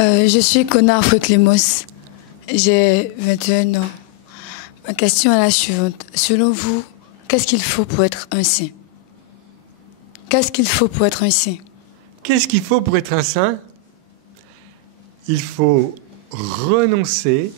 Je suis Connor Foueklemos. J'ai 21 ans. Ma question est la suivante. Selon vous, qu'est-ce qu'il faut pour être un saint? Qu'est-ce qu'il faut pour être un saint? Qu'est-ce qu'il faut pour être un saint? Il faut renoncer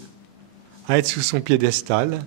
à être sous son piédestal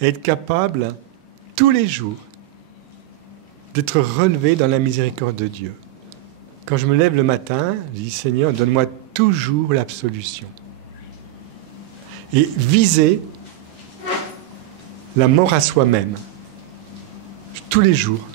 et être capable, tous les jours, d'être relevé dans la miséricorde de Dieu. Quand je me lève le matin, je dis « Seigneur, donne-moi toujours l'absolution. » Et viser la mort à soi-même, tous les jours.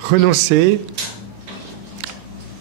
Renoncer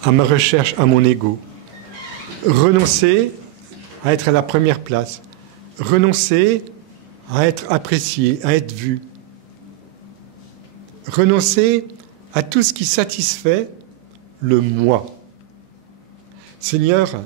à ma recherche, à mon ego. Renoncer à être à la première place. Renoncer à être apprécié, à être vu. Renoncer à tout ce qui satisfait le moi. Seigneur,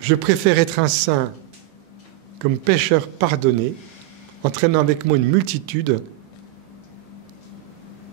je préfère être un saint comme pécheur pardonné, entraînant avec moi une multitude,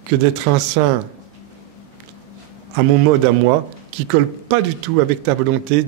que d'être un saint à mon mode à moi, qui ne colle pas du tout avec ta volonté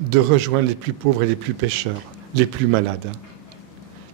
de rejoindre les plus pauvres et les plus pécheurs, les plus malades.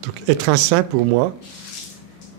Donc être un saint pour moi,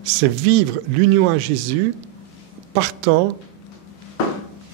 c'est vivre l'union à Jésus partant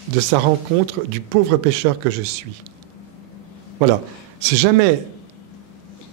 de sa rencontre du pauvre pécheur que je suis. Voilà. C'est jamais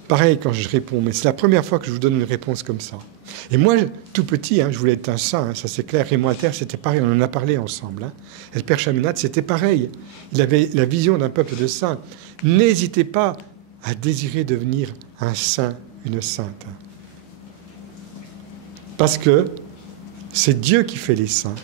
pareil quand je réponds, mais c'est la première fois que je vous donne une réponse comme ça. Et moi, tout petit, je voulais être un saint, ça c'est clair. Raymond Alter, c'était pareil, on en a parlé ensemble. Et le père Chaminade, c'était pareil. Il avait la vision d'un peuple de saints. N'hésitez pas à désirer devenir un saint, une sainte. Parce que c'est Dieu qui fait les saints.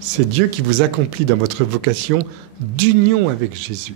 C'est Dieu qui vous accomplit dans votre vocation d'union avec Jésus.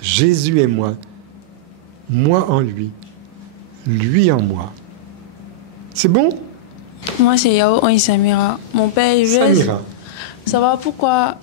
Jésus et moi en lui, lui en moi. C'est bon? Moi, c'est Yao Onyi Samira. Mon père, je veux savoir pourquoi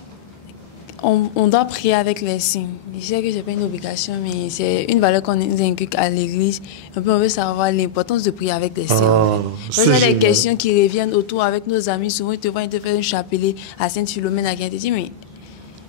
on doit prier avec les signes. Je sais que ce n'est pas une obligation, mais c'est une valeur qu'on nous inculque à l'église. Et puis on veut savoir l'importance de prier avec des signes. C'est des questions qui reviennent autour avec nos amis. Souvent, ils te voient, ils te font un chapelet à Sainte-Philomène, à qui te dit, mais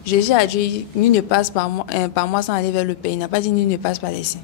Jésus a dit, nul ne passe par moi sans aller vers le Père. Il n'a pas dit, nul ne passe par les signes.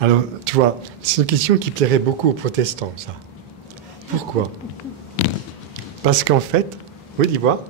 Alors, tu vois, c'est une question qui plairait beaucoup aux protestants, ça. Pourquoi? Parce qu'en fait... Oui, dis-moi.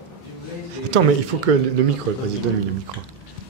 Attends, mais il faut que le micro... Vas-y, donne-lui le micro.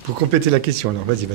Pour compléter la question, alors, vas-y.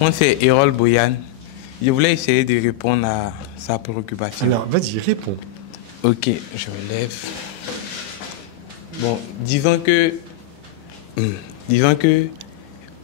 Moi, c'est Hérol Boyan. Je voulais essayer de répondre à sa préoccupation. Alors, vas-y, réponds. Ok, je me lève. Bon, disons que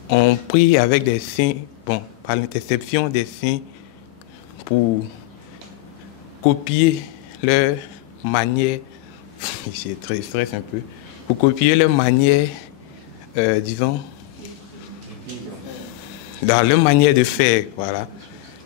on prie avec des saints, bon, par l'interception des saints, pour copier leur manière, c'est très stress un peu, pour copier leur manière, disons, dans leur manière de faire, voilà,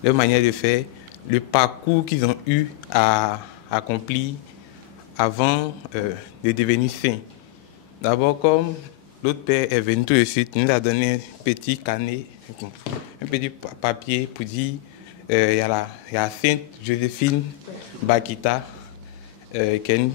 leur manière de faire, le parcours qu'ils ont eu à accomplir avant de devenir saint. D'abord, comme l'autre père est venu tout de suite, il nous a donné un petit carnet, un petit papier pour dire il y a la sainte Joséphine Bakita, qui est une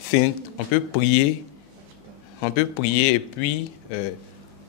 sainte. On peut prier et puis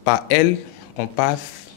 par elle, on passe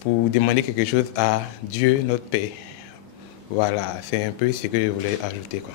pour demander quelque chose à Dieu, notre Père. Voilà, c'est un peu ce que je voulais ajouter, quoi.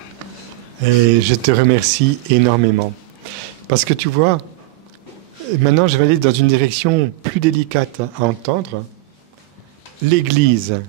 Et je te remercie énormément. Parce que tu vois, maintenant je vais aller dans une direction plus délicate à entendre. L'Église,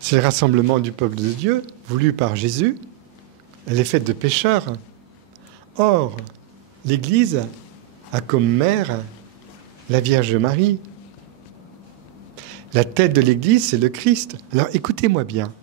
c'est le rassemblement du peuple de Dieu, voulu par Jésus. Elle est faite de pécheurs. Or, l'Église a comme mère la Vierge Marie. La tête de l'Église, c'est le Christ. Alors écoutez-moi bien.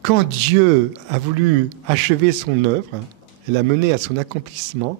Quand Dieu a voulu achever son œuvre et la mener à son accomplissement,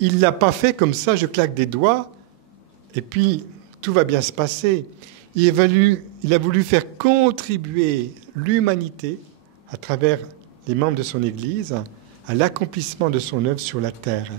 il ne l'a pas fait comme ça, je claque des doigts, et puis tout va bien se passer. Il a voulu faire contribuer l'humanité, à travers les membres de son Église, à l'accomplissement de son œuvre sur la terre.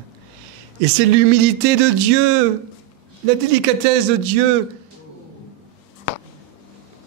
Et c'est l'humilité de Dieu, la délicatesse de Dieu.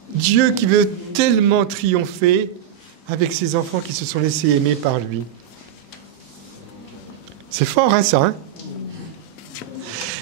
Dieu qui veut tellement triompher avec ses enfants qui se sont laissés aimer par lui. C'est fort, hein, ça, hein?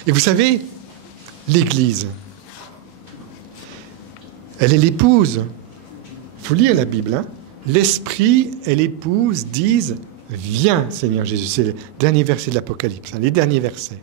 Et vous savez, l'Église, elle est l'épouse. Il faut lire la Bible, hein? L'Esprit et l'épouse disent « Viens, Seigneur Jésus ». C'est le dernier verset de l'Apocalypse, hein, les derniers versets.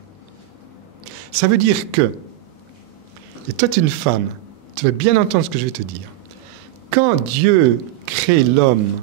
Ça veut dire que, et toi tu es une femme, tu vas bien entendre ce que je vais te dire. Quand Dieu crée l'homme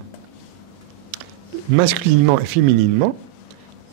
masculinement et fémininement,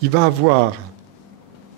il va avoir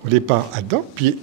au départ Adam, puis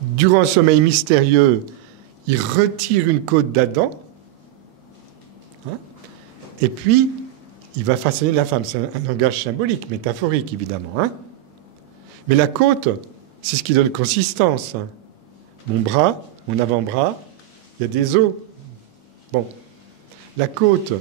durant un sommeil mystérieux, il retire une côte d'Adam, hein, et puis il va façonner la femme. C'est un langage symbolique, métaphorique évidemment. Hein. Mais la côte, c'est ce qui donne consistance. Mon bras, mon avant-bras, il y a des os. Bon, la côte,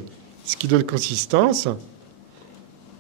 ce qui donne consistance,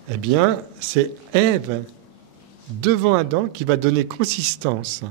eh bien, c'est Ève, devant Adam, qui va donner consistance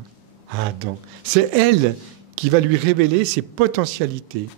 à Adam. C'est elle qui va lui révéler ses potentialités,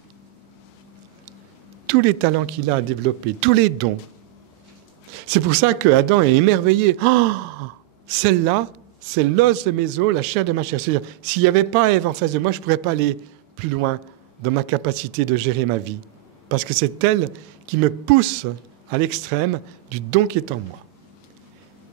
tous les talents qu'il a à développer, tous les dons. C'est pour ça que Adam est émerveillé. Oh, celle-là, c'est l'os de mes os, la chair de ma chair. C'est-à-dire, s'il n'y avait pas Ève en face de moi, je ne pourrais pas aller plus loin dans ma capacité de gérer ma vie. Parce que c'est elle qui me pousse à l'extrême du don qui est en moi.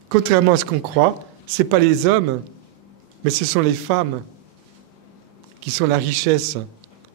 Contrairement à ce qu'on croit, ce n'est pas les hommes, mais ce sont les femmes qui sont la richesse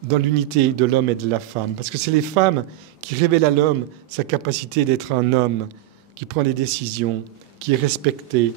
dans l'unité de l'homme et de la femme. Parce que c'est les femmes qui révèlent à l'homme sa capacité d'être un homme, qui prend des décisions, qui est respecté,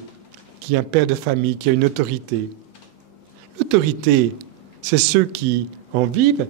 qui est un père de famille, qui a une autorité. L'autorité, c'est ceux qui en vivent,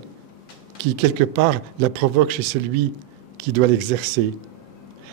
qui quelque part la provoquent chez celui qui doit l'exercer.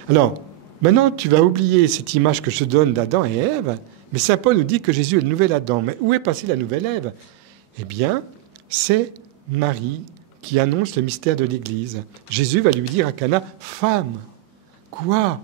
Alors, maintenant, tu vas oublier cette image que je te donne d'Adam et Ève, mais saint Paul nous dit que Jésus est le nouvel Adam. Mais où est passée la nouvelle Ève? Eh bien, c'est Marie qui annonce le mystère de l'Église. Jésus va lui dire à Cana, « Femme, quoi?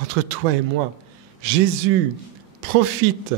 Entre toi et moi, Jésus profite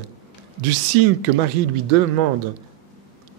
du signe que Marie lui demande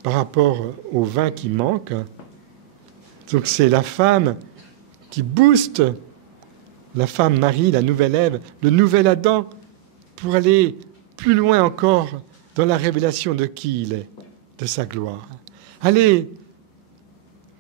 par rapport au vin qui manque. Donc c'est la femme qui booste la femme Marie, la nouvelle Ève, le nouvel Adam, pour aller plus loin encore dans la révélation de qui il est, de sa gloire. Allez,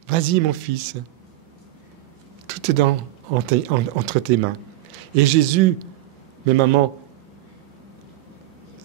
vas-y mon fils, tout est entre tes mains. Et Jésus, mais maman,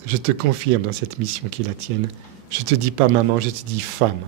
je te confirme dans cette mission qui est la tienne, je ne te dis pas maman, je te dis femme,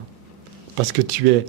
parce que tu es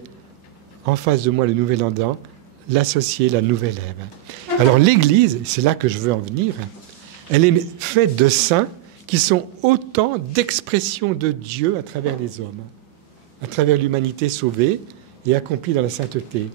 en face de moi le nouvel Adam, l'associé, la nouvelle Ève. Alors l'Église, c'est là que je veux en venir, elle est faite de saints qui sont autant d'expressions de Dieu à travers les hommes, à travers l'humanité sauvée et accomplie dans la sainteté.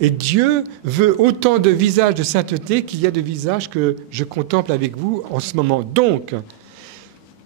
Et Dieu veut autant de visages de sainteté qu'il y a de visages que je contemple avec vous en ce moment. Donc,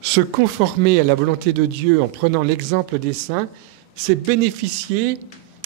se conformer à la volonté de Dieu en prenant l'exemple des saints, c'est bénéficier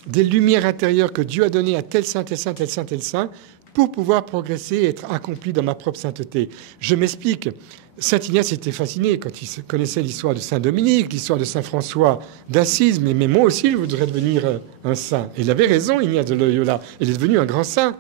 des lumières intérieures que Dieu a données à tel saint, tel saint, tel saint, tel saint, pour pouvoir progresser et être accompli dans ma propre sainteté. Je m'explique. Saint Ignace était fasciné quand il connaissait l'histoire de Saint Dominique, l'histoire de Saint François d'Assise, mais moi aussi je voudrais devenir un saint. Et il avait raison, Ignace de Loyola. Il est devenu un grand saint.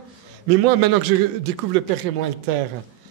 Mais moi, maintenant que je découvre le Père Raymond Alter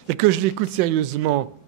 et que je l'écoute sérieusement,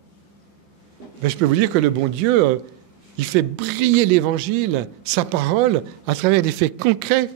ben je peux vous dire que le bon Dieu, il fait briller l'Évangile, sa parole, à travers des faits concrets.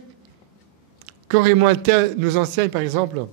Quand Raymond Alter nous enseigne, par exemple,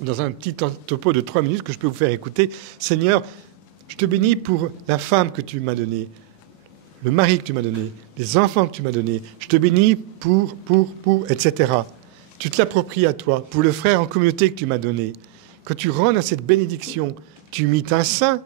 dans un petit topo de 3 minutes que je peux vous faire écouter, « Seigneur, je te bénis pour la femme que tu m'as donnée, le mari que tu m'as donné, les enfants que tu m'as donnés. Je te bénis pour, etc. Tu te l'appropries à toi, pour le frère en communauté que tu m'as donné. Quand tu rends à cette bénédiction, tu imites un saint.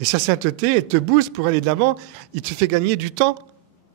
Et sa sainteté, elle te booste pour aller de l'avant. Il te fait gagner du temps.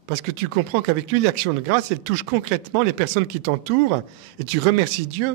Parce que tu comprends qu'avec lui, l'action de grâce, elle touche concrètement les personnes qui t'entourent. Et tu remercies Dieu.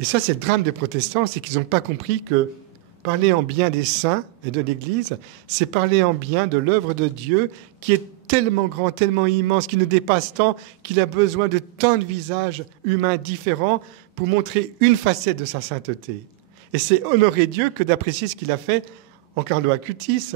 Et ça, c'est le drame des protestants, c'est qu'ils n'ont pas compris que parler en bien des saints et de l'Église, c'est parler en bien de l'œuvre de Dieu qui est tellement grand, tellement immense, qui nous dépasse tant, qu'il a besoin de tant de visages humains différents pour montrer une facette de sa sainteté. Et c'est honorer Dieu que d'apprécier ce qu'il a fait en Carlo Acutis,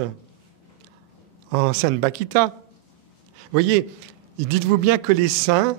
en Sainte Bakita. Vous voyez, dites-vous bien que les saints,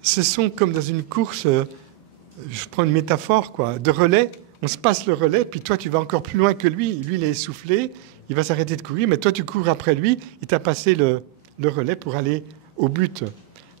ce sont comme dans une course, je prends une métaphore, de relais. on se passe le relais, puis toi, tu vas encore plus loin que lui. Lui, il est essoufflé, il va s'arrêter de courir, mais toi, tu cours après lui, il t'a passé le relais pour aller au but.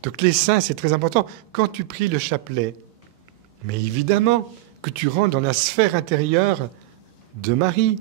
Donc les saints, c'est très important. Quand tu pries le chapelet, mais évidemment que tu rentres dans la sphère intérieure de Marie,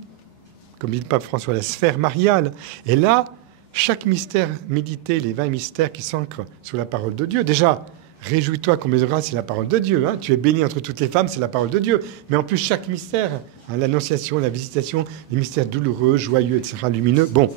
comme dit le pape François, la sphère mariale. Et là, chaque mystère médité, les 20 mystères qui s'ancrent sur la parole de Dieu, déjà, réjouis-toi combien de grâce, c'est la parole de Dieu. Hein. Tu es béni entre toutes les femmes, c'est la parole de Dieu. Mais en plus, chaque mystère, hein, l'annonciation, la visitation, les mystères douloureux, joyeux, etc., lumineux, bon,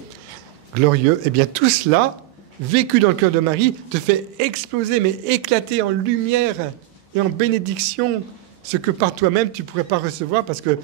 glorieux, eh bien tout cela, vécu dans le cœur de Marie, te fait exploser, mais éclater en lumière et en bénédiction, ce que par toi-même tu ne pourrais pas recevoir parce que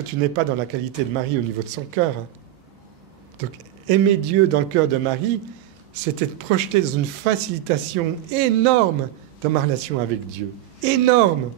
tu n'es pas dans la qualité de Marie au niveau de son cœur. Hein. Donc, aimer Dieu dans le cœur de Marie, c'était de projeter dans une facilitation énorme dans ma relation avec Dieu. Énorme.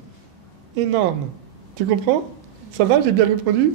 Énorme. Tu comprends? Ça va, j'ai bien répondu?